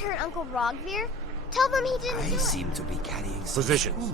lantern, Uncle Rogvir. Tell them he didn't do it. I seem to be carrying Positions.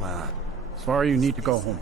Svara, you need to go home.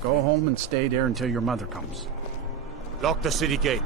Go home and stay there until your mother comes. Lock the city gate.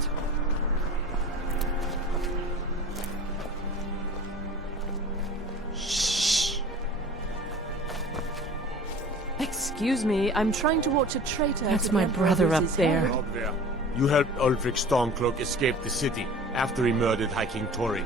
Excuse me, I'm trying to watch a traitor. That's my brother up there. Rogvir, you helped Ulfric Stormcloak escape the city after he murdered High King Torrig.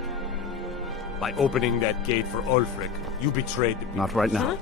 By opening that gate for Ulfric, you betrayed the people. Not right now. Huh?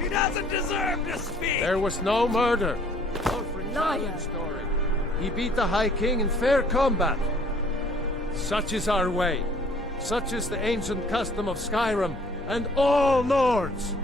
He doesn't deserve to speak! There was no murder. Ulfric Liar. story. He beat the High King in fair combat. Such is our way. Such is the ancient custom of Skyrim and all Lords.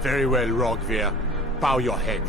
Very well, Rogvir. Bow your head.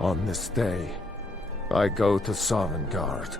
On this day, I go to Sovngarde.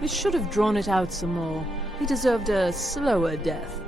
We should have drawn it out some more. He deserved a slower death.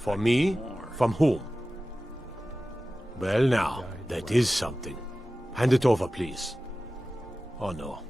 For me? From whom? Well now, that is something. Hand it over, please. Oh no.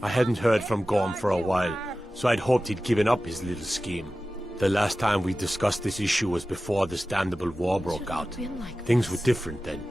I hadn't heard from Gorm for a while, so I'd hoped he'd given up his little scheme. The last time we discussed this issue was before the Standable War broke out. Things were different then.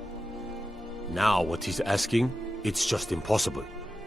Now, what he's asking, it's just impossible.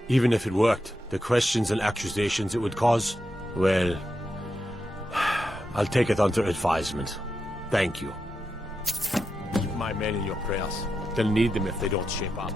Even if it worked, the questions and accusations it would cause, well, I'll take it under advisement. Thank you. Keep my men in your prayers. They'll need them if they don't shape up.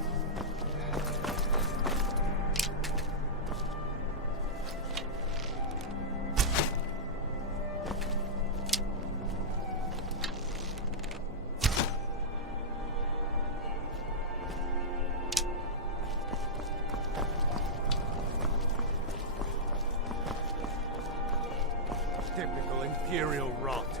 Typical Imperial rot.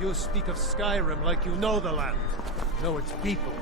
You speak of Skyrim like you know the land. Know its people.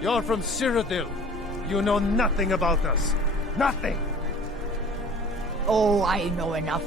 You're from Cyrodiil. You know nothing about us. Nothing! Oh, I know enough.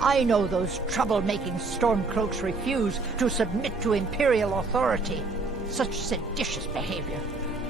I know those trouble-making Stormcloaks refuse to submit to Imperial authority. Such seditious behavior.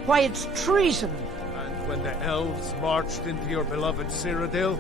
Why, it's treason! And when the elves marched into your beloved Cyrodiil,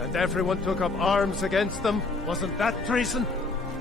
and everyone took up arms against them, wasn't that treason?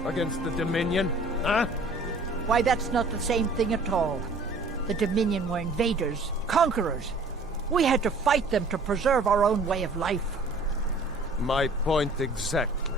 Against the Dominion, huh? Why, that's not the same thing at all. The Dominion were invaders, conquerors. We had to fight them to preserve our own way of life. My point exactly.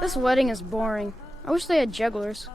This wedding is boring. I wish they had jugglers.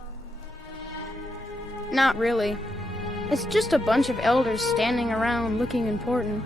Not really. It's just a bunch of elders standing around looking important.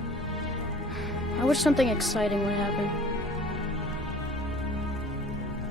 I wish something exciting would happen.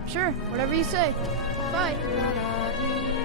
Sure, whatever you say. Bye.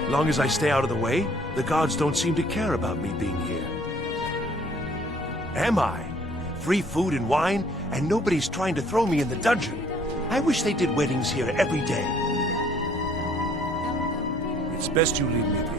Long as I stay out of the way, the gods don't seem to care about me being here. Am I? Free food and wine, and nobody's trying to throw me in the dungeon. I wish they did weddings here every day. It's best you leave me be.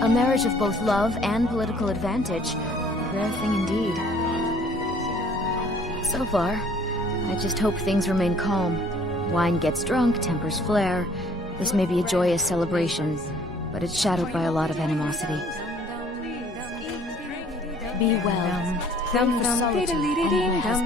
A marriage of both love and political advantage. A rare thing indeed. So far, I just hope things remain calm. Wine gets drunk, tempers flare. This may be a joyous celebration, but it's shadowed by a lot of animosity. Be well. Pray for solitude and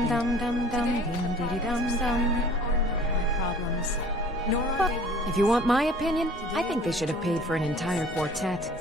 But if you want my opinion, I think they should have paid for an entire quartet.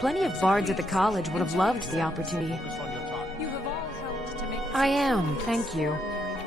Plenty of bards at the college would have loved the opportunity. I am, thank you.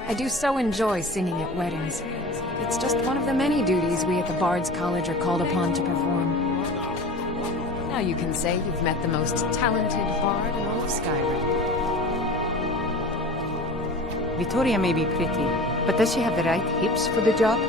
I do so enjoy singing at weddings. It's just one of the many duties we at the Bard's College are called upon to perform. Now you can say you've met the most talented bard in all of Skyrim. Vittoria may be pretty, but does she have the right hips for the job?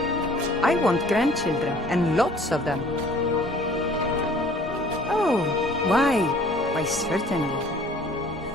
I want grandchildren, and lots of them. Oh, why? Why, certainly.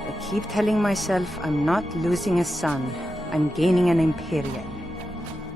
I keep telling myself I'm not losing a son. I'm gaining an Imperial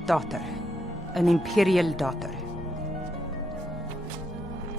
daughter. An Imperial daughter.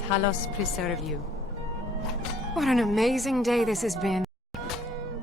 Talos preserve you. What an amazing day this has been.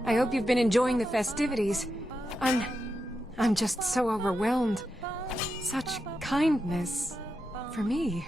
I hope you've been enjoying the festivities. I'm just so overwhelmed. Such kindness for me.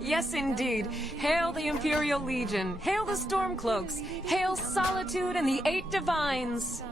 Yes, indeed. Hail the Imperial Legion. Hail the Stormcloaks. Hail Solitude and the 8 Divines.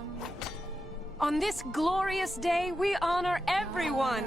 On this glorious day, we honor everyone.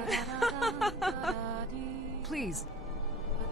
Please,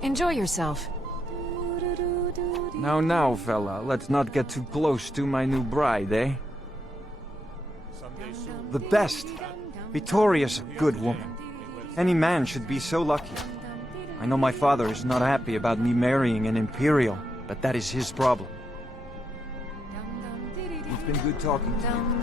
enjoy yourself. Now, fella, let's not get too close to my new bride, eh? The best. Vittoria's a good woman. Any man should be so lucky. I know my father is not happy about me marrying an Imperial, but that is his problem. It's been good talking to you.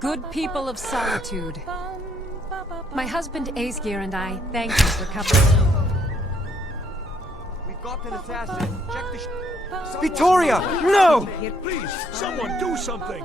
Good people of Solitude. My husband Aesgeir and I thank you for coming. We've got an assassin. Check the Vittoria! No! Please, someone do something!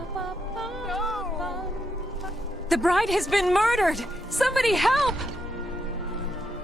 The bride has been murdered! Somebody help!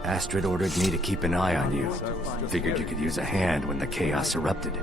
Astrid ordered me to keep an eye on you. Figured you could use a hand when the chaos erupted.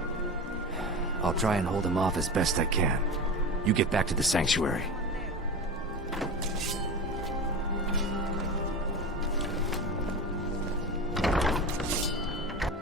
I'll try and hold him off as best I can. You get back to the sanctuary.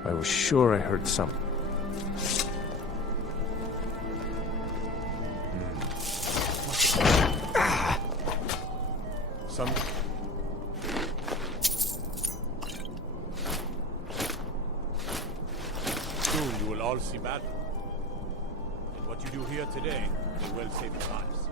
I was sure I heard something. Soon you will all see battle. And what you do here today will save lives.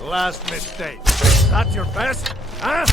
Last mistake. That's your best, huh?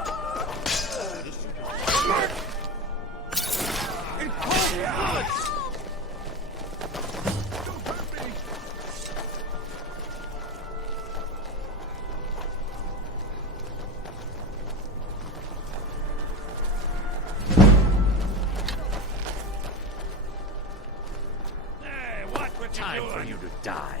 Time for you to die.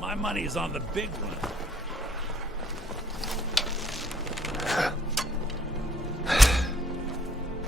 My money is on the big one.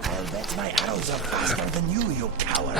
I'll bet my arrows are faster than you coward.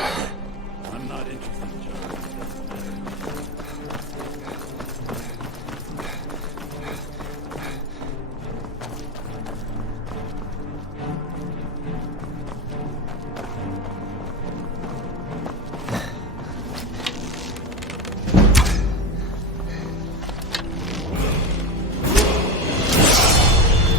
I'm not interested, John.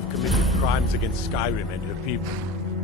have committed crimes against Skyrim and her people,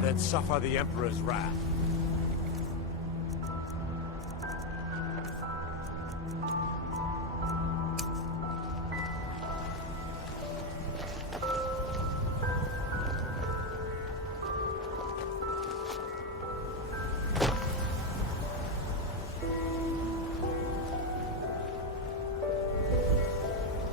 then suffer the Emperor's wrath.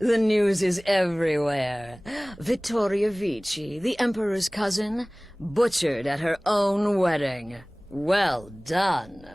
The news is everywhere. Vittoria Vici, the Emperor's cousin, butchered at her own wedding. Well done.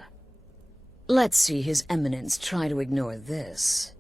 Let's see His Eminence try to ignore this.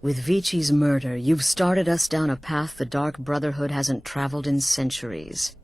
With Vici's murder, you've started us down a path the Dark Brotherhood hasn't traveled in centuries.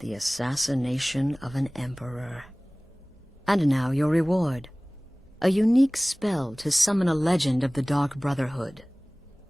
The assassination of an emperor. And now your reward. A unique spell to summon a legend of the Dark Brotherhood.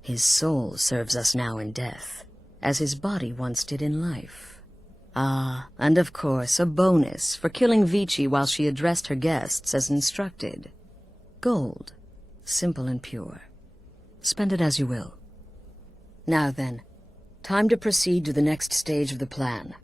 His soul serves us now in death, as his body once did in life. Ah, and of course, a bonus for killing Vici while she addressed her guests as instructed. Gold. Simple and pure. Spend it as you will. Now then, time to proceed to the next stage of the plan.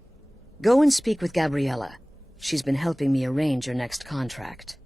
Go and speak with Gabriella. She's been helping me arrange your next contract.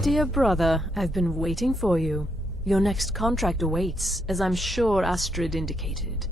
Dear brother, I've been waiting for you. Your next contract awaits, as I'm sure Astrid indicated.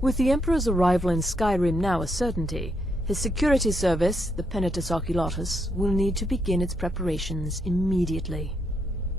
With the Emperor's arrival in Skyrim now a certainty, his security service, the Penitus Oculatus, will need to begin its preparations immediately.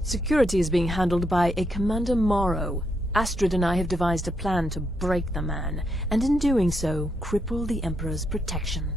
Security is being handled by a Commander Morrow. Astrid and I have devised a plan to break the man, and in doing so, cripple the Emperor's protection.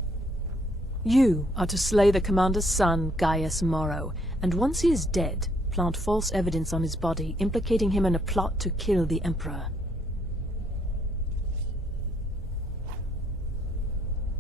You are to slay the Commander's son, Gaius Morrow, and once he is dead, plant false evidence on his body, implicating him in a plot to kill the Emperor.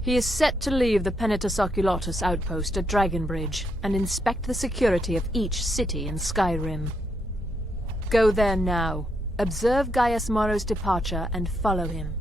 He is set to leave the Penitus Oculatus outpost at Dragonbridge and inspect the security of each city in Skyrim. Go there now, observe Gaius Morrow's departure and follow him.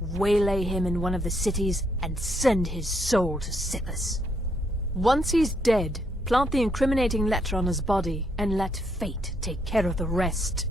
Waylay him in one of the cities and send his soul to Sippus. Once he's dead, plant the incriminating letter on his body and let fate take care of the rest.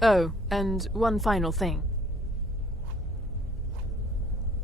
Oh, and one final thing.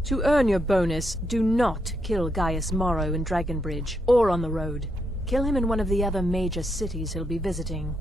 To earn your bonus, do not kill Gaius Morrow in Dragonbridge or on the road. Kill him in one of the other major cities he'll be visiting.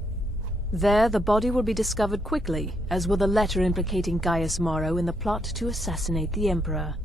There, the body will be discovered quickly, as will the letter implicating Gaius Morrow in the plot to assassinate the Emperor.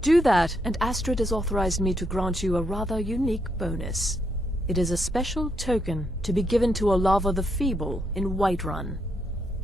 Do that, and Astrid has authorized me to grant you a rather unique bonus. It is a special token to be given to Olava the Feeble in Whiterun.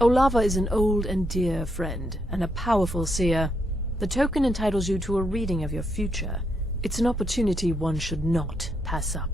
Olava is an old and dear friend, and a powerful seer. The token entitles you to a reading of your future. It's an opportunity one should not pass up.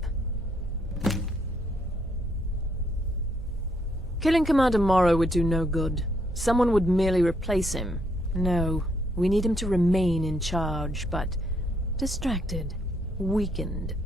Killing Commander Morrow would do no good. Someone would merely replace him. No, we need him to remain in charge, but distracted, weakened.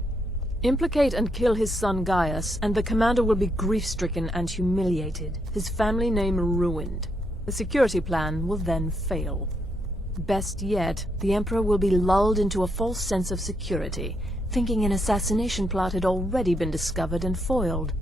Implicate and kill his son Gaius, and the commander will be grief-stricken and humiliated, his family name ruined. The security plan will then fail. Best yet, the Emperor will be lulled into a false sense of security, thinking an assassination plot had already been discovered and foiled.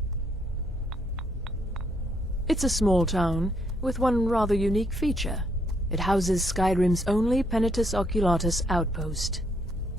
It's a small town, with one rather unique feature. It houses Skyrim's only Penitus Oculatus outpost.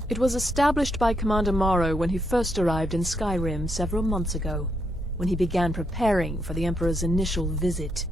It was established by Commander Morrow when he first arrived in Skyrim several months ago, when he began preparing for the Emperor's initial visit.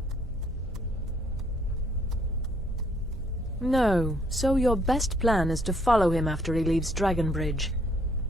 No, so your best plan is to follow him after he leaves Dragonbridge.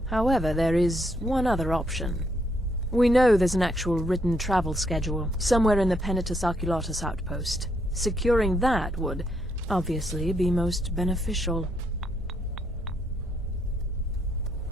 However, there is one other option. We know there's an actual written travel schedule, somewhere in the Penitus Oculatus outpost. Securing that would, obviously, be most beneficial.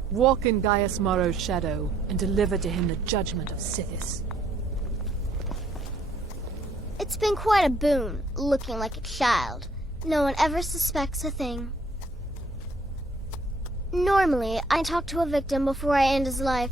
Walk in Gaius Morrow's shadow, and deliver to him the judgment of Sithis. It's been quite a boon, looking like a child. No one ever suspects a thing. Normally, I talk to a victim before I end his life,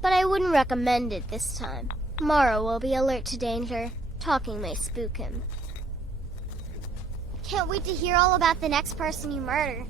but I wouldn't recommend it this time. Morrow will be alert to danger. Talking may spook him. Can't wait to hear all about the next person you murder.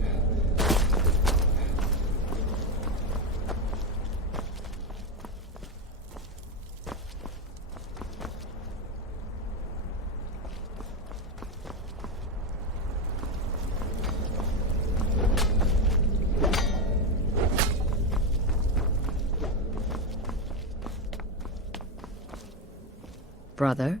Brother,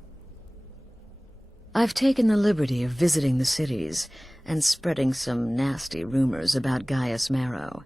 I've taken the liberty of visiting the cities and spreading some nasty rumors about Gaius Morrow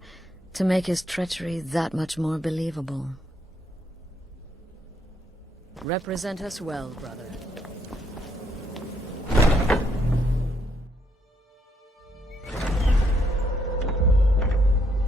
to make his treachery that much more believable. Represent us well, brother.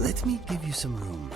Let me give you some room.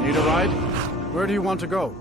Need a ride? Where do you want to go?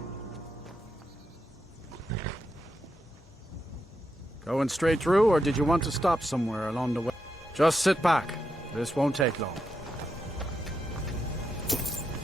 Going straight through, or did you want to stop somewhere along the way? Just sit back. This won't take long.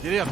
Giddy up.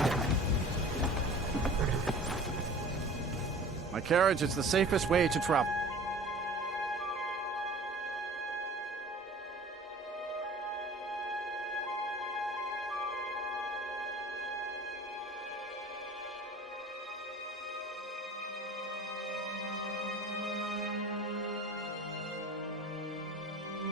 My carriage is the safest way to travel.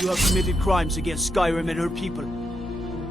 You have committed crimes against Skyrim and her people.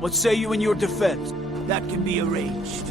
What say you in your defense? That can be arranged.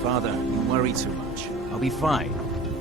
Father, you worry too much. I'll be fine.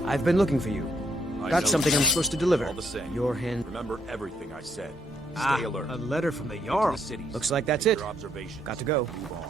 I've been looking for you. Got something I'm supposed to deliver. All the same. Your hand. Remember everything I said. Stay alert. A letter from the Jarl. Looks like that's it. Got to go. Move on.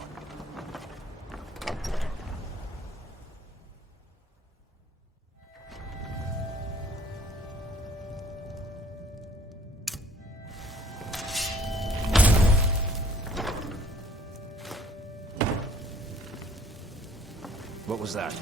What was that?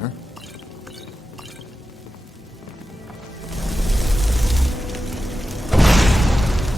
Huh?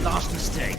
Last mistake.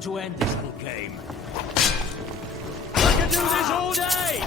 To end this little game. I can do this all day!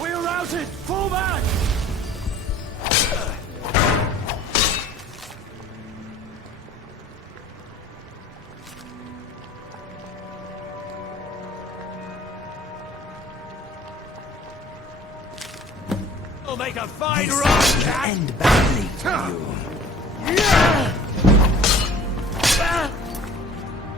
We're routed! Fall back! make a fine This run, will cat! end badly for you.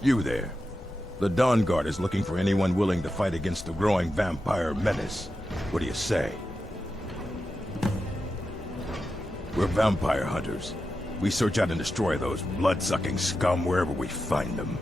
You there. The Dawn Guard is looking for anyone willing to fight against the growing vampire menace. What do you say? We're vampire hunters. We search out and destroy those blood-sucking scum wherever we find them.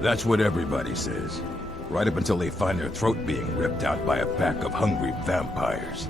That's what everybody says. Right up until they find their throat being ripped out by a pack of hungry vampires.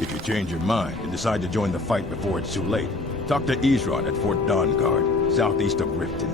If you change your mind and decide to join the fight before it's too late, talk to Isran at Fort Dawnguard, southeast of Riften.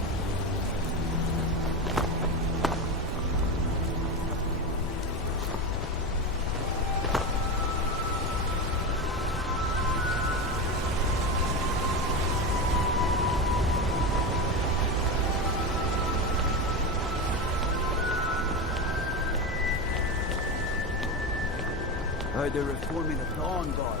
Heard they're reforming the Dawn Guard.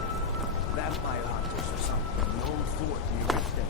Vampire hunters or something in the old fort near Riften.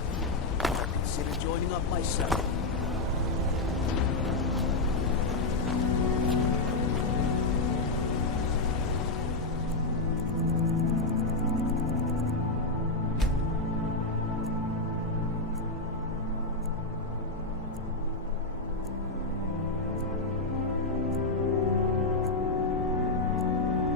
I consider joining up myself.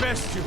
Best you.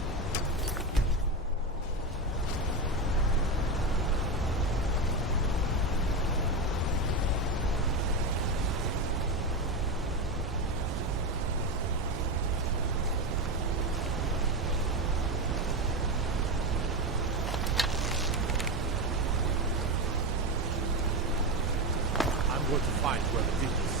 I'm going to find where the thing is.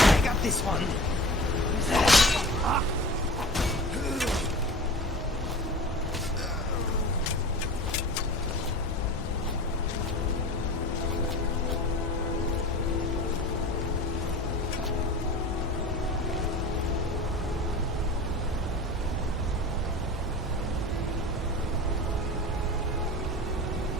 I got this one.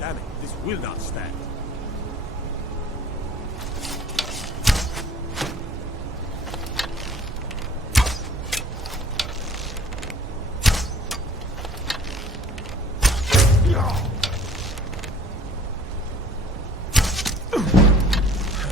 Damn it, this will not stand.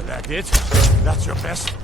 That it? That's your best?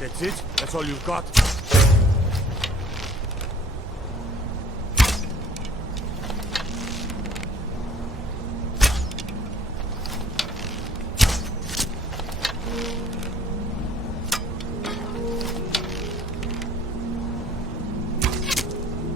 That's it? That's all you've got?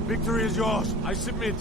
Victory is yours. I submit.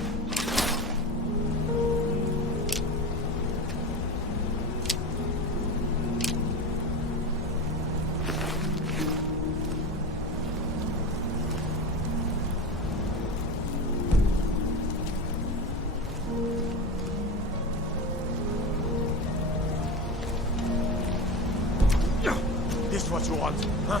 This what you want, huh?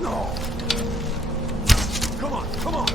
No. Come on, come on.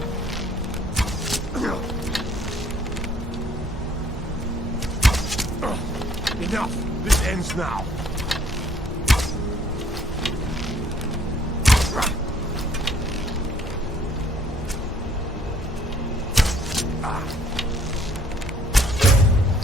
Enough. This ends now.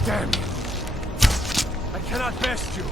Damn you. I cannot best you.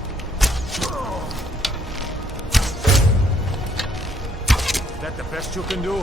Is that the best you can do?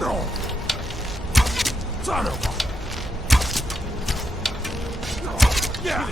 No! Son of a... Yeah!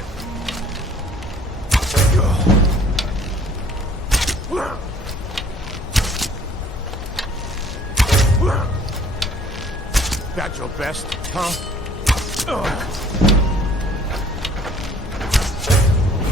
That your best, huh?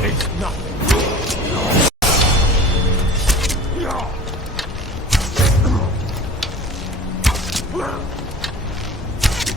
It's nothing.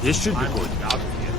This should be good. Out of here.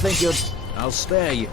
Think you'd... I'll spare you.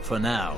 For now.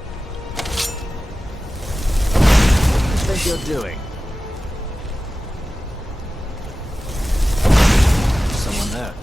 What do you think you're doing? Someone there.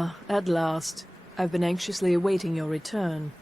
Ah, at last. I've been anxiously awaiting your return.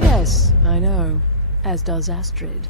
Yes, I know. As does Astrid.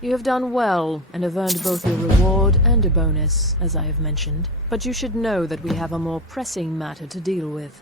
You have done well, and have earned both a reward and a bonus, as I have mentioned. But you should know that we have a more pressing matter to deal with.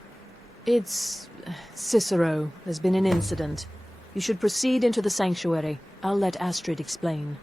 It's... Cicero. There's been an incident. You should proceed into the sanctuary. I'll let Astrid explain.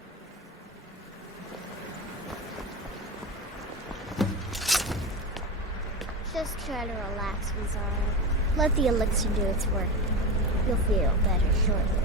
Just try to relax, Vizara. Let the elixir do its work. You'll feel better shortly.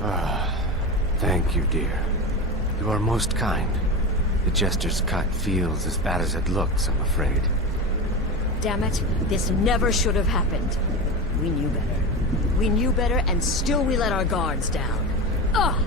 Ah, thank you, dear. You are most kind. The Jester's cut feels as bad as it looks, I'm afraid. Damn it, this never should have happened. We knew better. We knew better, and still we let our guards down. Ugh!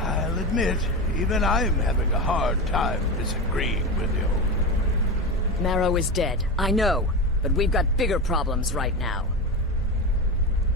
I'll admit, even I'm having a hard time disagreeing with you. Marrow is dead, I know, but we've got bigger problems right now.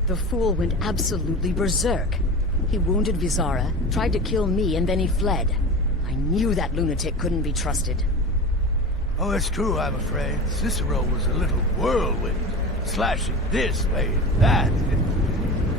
The fool went absolutely berserk. He wounded Vizara, tried to kill me, and then he fled. I knew that lunatic couldn't be trusted. Oh, it's true, I'm afraid. Cicero was a little whirlwind, slashing this way and that.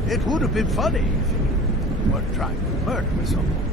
It would have been funny if he weren't trying to murder someone.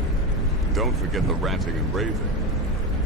Don't forget the ranting and raving.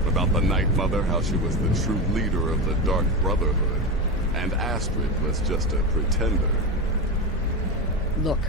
About the Night Mother, how she was the true leader of the Dark Brotherhood, and Astrid was just a pretender. Look,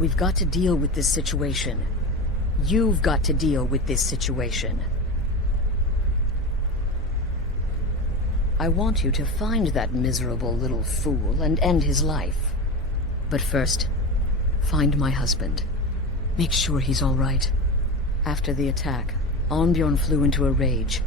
we've got to deal with this situation. You've got to deal with this situation. I want you to find that miserable little fool and end his life. But first, find my husband. Make sure he's all right. After the attack, Arnbjorn flew into a rage.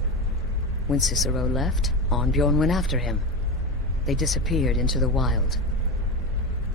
When Cicero left, Arnbjorn went after him. They disappeared into the wild.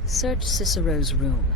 Search Cicero's room.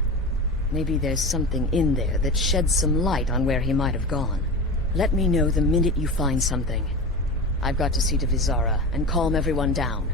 Maybe there's something in there that sheds some light on where he might have gone. Let me know the minute you find something. I've got to see to Vizara and calm everyone down.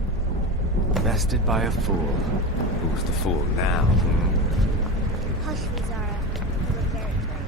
Bested by a fool. Who's the fool now? Hush, Vizara. You're very brave.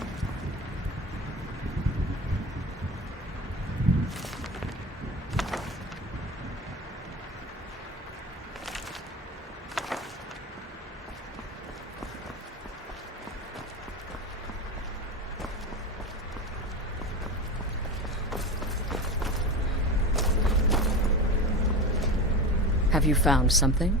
Have you found something?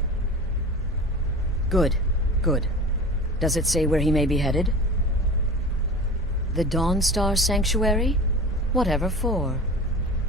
Good, good. Does it say where he may be headed? The Dawnstar Sanctuary? Whatever for.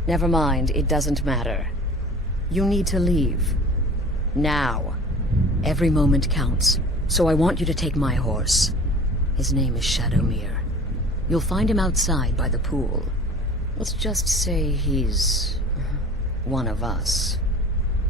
Never mind, it doesn't matter. You need to leave. Now. Every moment counts, so I want you to take my horse. His name is Shadowmere. You'll find him outside by the pool. Let's just say he's... one of us.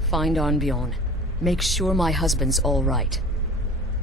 Find Arnbjorn. Make sure my husband's all right.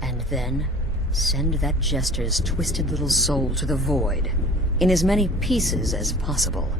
And then, send that Jester's twisted little soul to the void, in as many pieces as possible.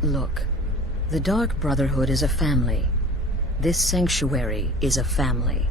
Look, the Dark Brotherhood is a family. This sanctuary is a family.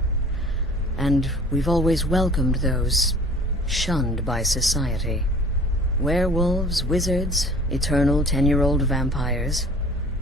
And we've always welcomed those shunned by society. Werewolves, wizards, eternal 10-year-old vampires.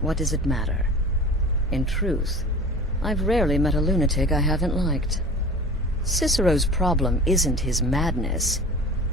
What does it matter? In truth, I've rarely met a lunatic I haven't liked. Cicero's problem isn't his madness.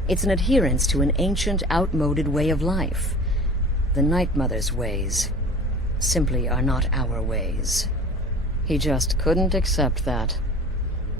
It's an adherence to an ancient, outmoded way of life. The Night Mother's ways simply are not our ways. He just couldn't accept that.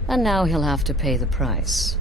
And now he'll have to pay the price.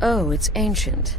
Oh, it's ancient.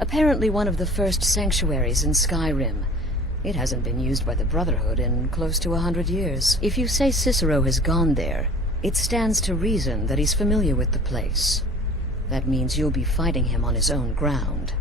Apparently one of the first sanctuaries in Skyrim. It hasn't been used by the Brotherhood in close to 100 years. If you say Cicero has gone there, it stands to reason that he's familiar with the place. That means you'll be fighting him on his own ground.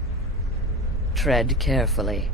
Tread carefully.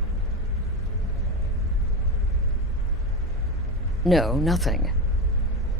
No, nothing.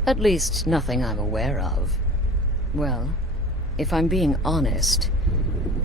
At least, nothing I'm aware of. Well, if I'm being honest,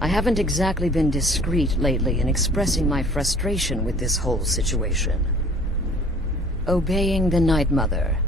I haven't exactly been discreet lately in expressing my frustration with this whole situation. Obeying the Night Mother,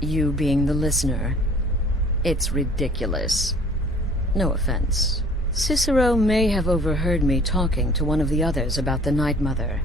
you being the listener, it's ridiculous. No offense. Cicero may have overheard me talking to one of the others about the Night Mother.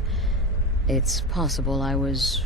It's possible I was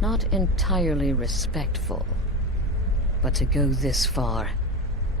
not entirely respectful. But to go this far,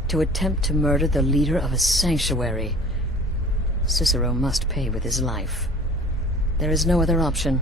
to attempt to murder the leader of a sanctuary, Cicero must pay with his life. There is no other option.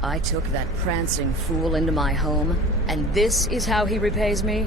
I took that prancing fool into my home, and this is how he repays me?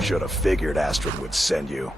Should have figured Astrid would send you.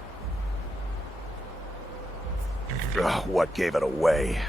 Ugh, what gave it away?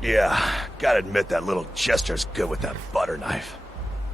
Yeah, gotta admit that little Jester's good with that butter knife.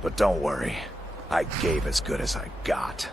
But don't worry, I gave as good as I got.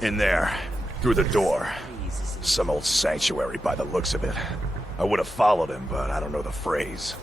In there, through the door. Some old sanctuary by the looks of it. I would have followed him, but I don't know the phrase.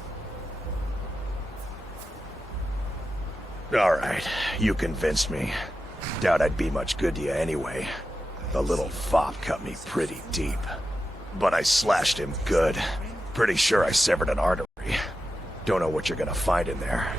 Alright, you convinced me. Doubt I'd be much good to you anyway. The little fop cut me pretty deep. But I slashed him good. Pretty sure I severed an artery. Don't know what you're gonna find in there.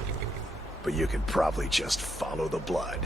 But you can probably just follow the blood.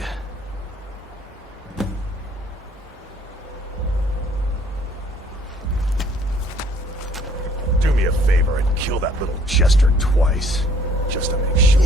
Do me a favor and kill that little Jester twice. Just to make sure.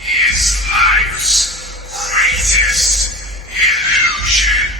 His life's greatest illusion.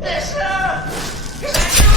Listener! Is that you?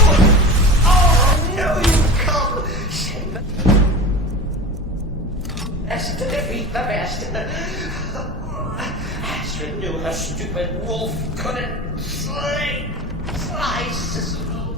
Oh, I know you've come! As to defeat the best. Astrid knew her stupid wolf couldn't slice Cicero.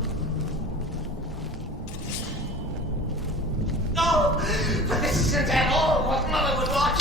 No! But this isn't at all what Mother would want.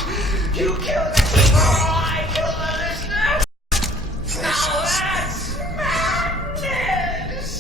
You killed the keeper, or I killed the listener! Now that's madness!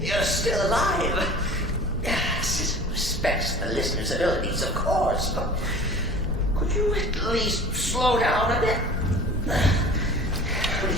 You're still alive. Cicero respects the listener's abilities, of course, but could you at least slow down a bit?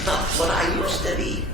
Not what I used to be.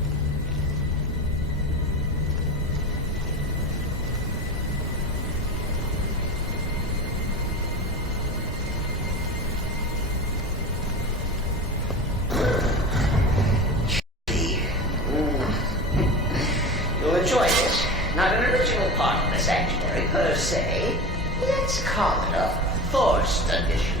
You'll enjoy this. Not an original part of the sanctuary per se. Let's call it a forced addition.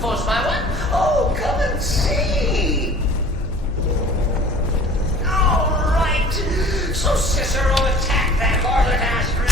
Forced by what? Oh, come and see! All right. So Cicero attacked that harlot Astrid.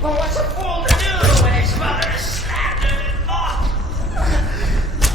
Well, what's a fool to do when his mother is slandered and mocked?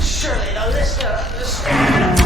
Surely the listener understands.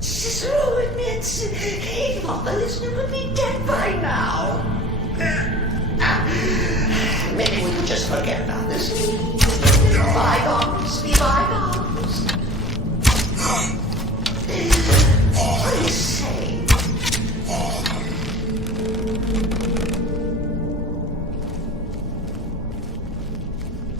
Cicero admits he thought the listener would be dead by now. Maybe we could just forget about this. Bygones be bygones. What do you say?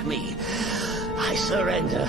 to me. I surrender.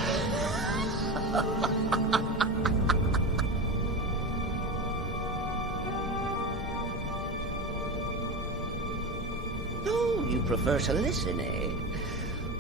Oh, you prefer to listen, eh?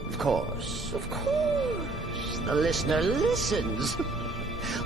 Of course, of course. The listener listens.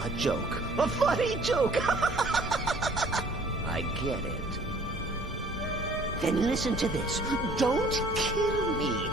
A joke. A funny joke. I get it. Then listen to this. Don't kill me.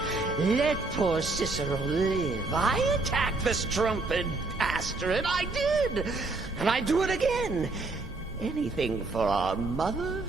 Let poor Cicero live. I attacked this trumpet bastard. I did. And I do it again. Anything for our mother?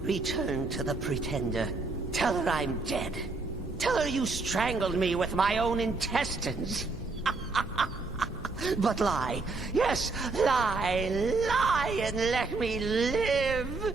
Return to the Pretender. Tell her I'm dead. Tell her you strangled me with my own intestines. But lie. Yes, lie. Lie and let me live.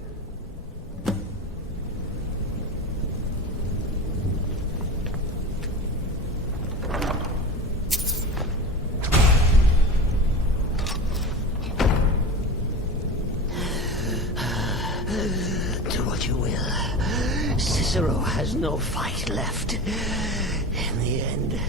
Do what you will. Cicero has no fight left. In the end,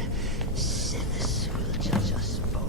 Sinis will judge us both.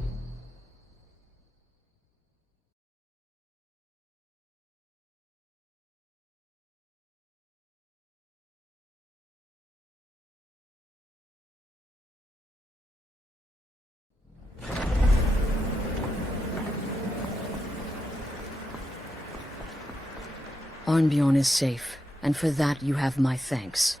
Arnbjorn is safe, and for that you have my thanks.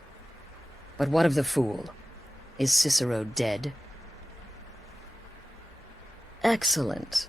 But what of the fool? Is Cicero dead? Excellent.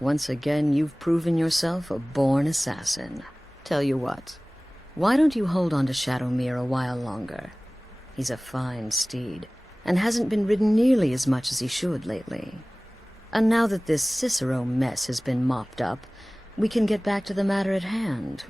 Once again, you've proven yourself a born assassin. Tell you what, why don't you hold on to Shadowmere a while longer? He's a fine steed, and hasn't been ridden nearly as much as he should lately. And now that this Cicero mess has been mopped up, we can get back to the matter at hand,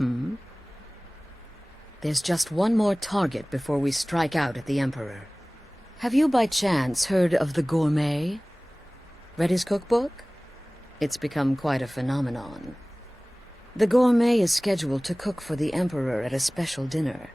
There's just one more target before we strike out at the Emperor. Have you by chance heard of the Gourmet? Read his cookbook? It's become quite a phenomenon. The Gourmet is scheduled to cook for the Emperor at a special dinner.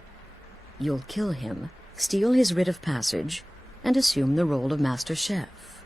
You'll kill him, steal his writ of passage, and assume the role of Master Chef.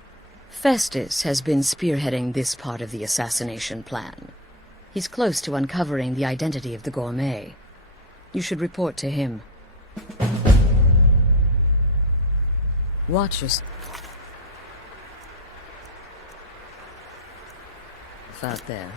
Festus has been spearheading this part of the assassination plan. He's close to uncovering the identity of the Gourmet. You should report to him. Watch yourself out there.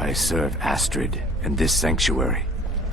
I serve Astrid and this sanctuary.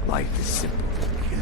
Life is simple.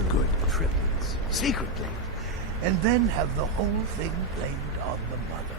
Good triplets. Secretly. And then have the whole thing blamed on the mother.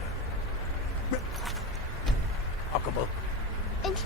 Huckable. And